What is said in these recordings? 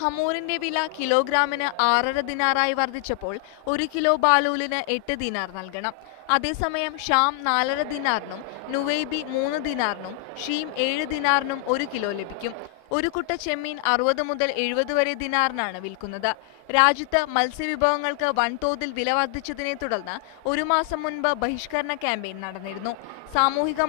ഹമൂറിന്റെ വില കിലോഗ്രാമിന് 6.5 ദിനാറായി വർദ്ധിച്ചപ്പോൾ 1 കിലോ ബാലൂലിന് 8 ദിനാർ നൽകണം. അതേസമയം ഷാം 4.5 ദിനാറിനും നുവൈബി 3 ദിനാറിനും ഷീം 7 ദിനാറിനും 1 കിലോ ലഭിക്കും. ഒരു കുട്ട ചെമ്മീൻ 60 മുതൽ 70 വരെ ദിനാറിനാണ് വിൽക്കുന്നത്. രാജ്യത്ത് മത്സ്യവിഭവങ്ങൾക്ക് വൻതോതിൽ വില വർദ്ധിച്ചതിനെ തുടർന്ന് ഒരു മാസം മുൻപ് ബഹിഷ്കരണ ക്യാമ്പയിൻ നടന്നിരുന്നു. സാമൂഹിക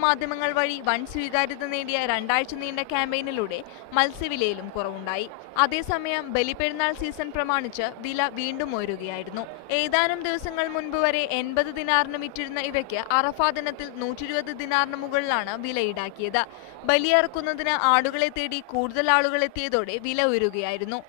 മാധ്യമങ്ങൾ വഴി വൻ സ്വീകാര്യത നേടിയ 2 ആഴ്ച നീണ്ട ക്യാമ്പയിനിലൂടെ മത്സ്യവിലയിലും കുറവുണ്ടായി. അതേസമയം ബലിപെരുന്നാൾ സീസൺ പ്രമാണിച്ച് വില വീണ്ടും ഉയരുകയായിരുന്നു. ഏതാനും ദിവസങ്ങൾ മുൻപ് വരെ 80 ദിനാറിന് വിറ്റിരുന്ന ഇവയ്ക്ക് അറഫാ ദിനത്തിൽ 120 ദിനാറിന് മുകളിലാണ് വില ഈടാക്കിയത്. ബലിയറുക്കുന്നതിന് ആടുകളെ തേടി കൂടുതൽ ആളുകൾ എത്തിയതോടെ വില ഉയരുകയായിരുന്നു.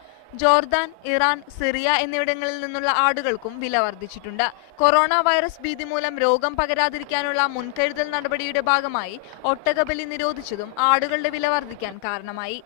ജോർദാൻ, ഇറാൻ, സിറിയ എന്നിവിടങ്ങളിൽ നിന്നുള്ള ആടുകൾക്കും വില വർദ്ധിച്ചിട്ടുണ്ട്. കൊറോണ വൈറസ് ഭീതി മൂലം രോഗം പകരാതിരിക്കാനുള്ള മുൻകരുതൽ നടപടിയുടെ ഭാഗമായി ഒട്ടകബലി നിരോധിച്ചതും ആടുകളുടെ വില വർദ്ധിക്കാൻ കാരണമായി.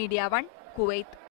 Media 1, Kuwait.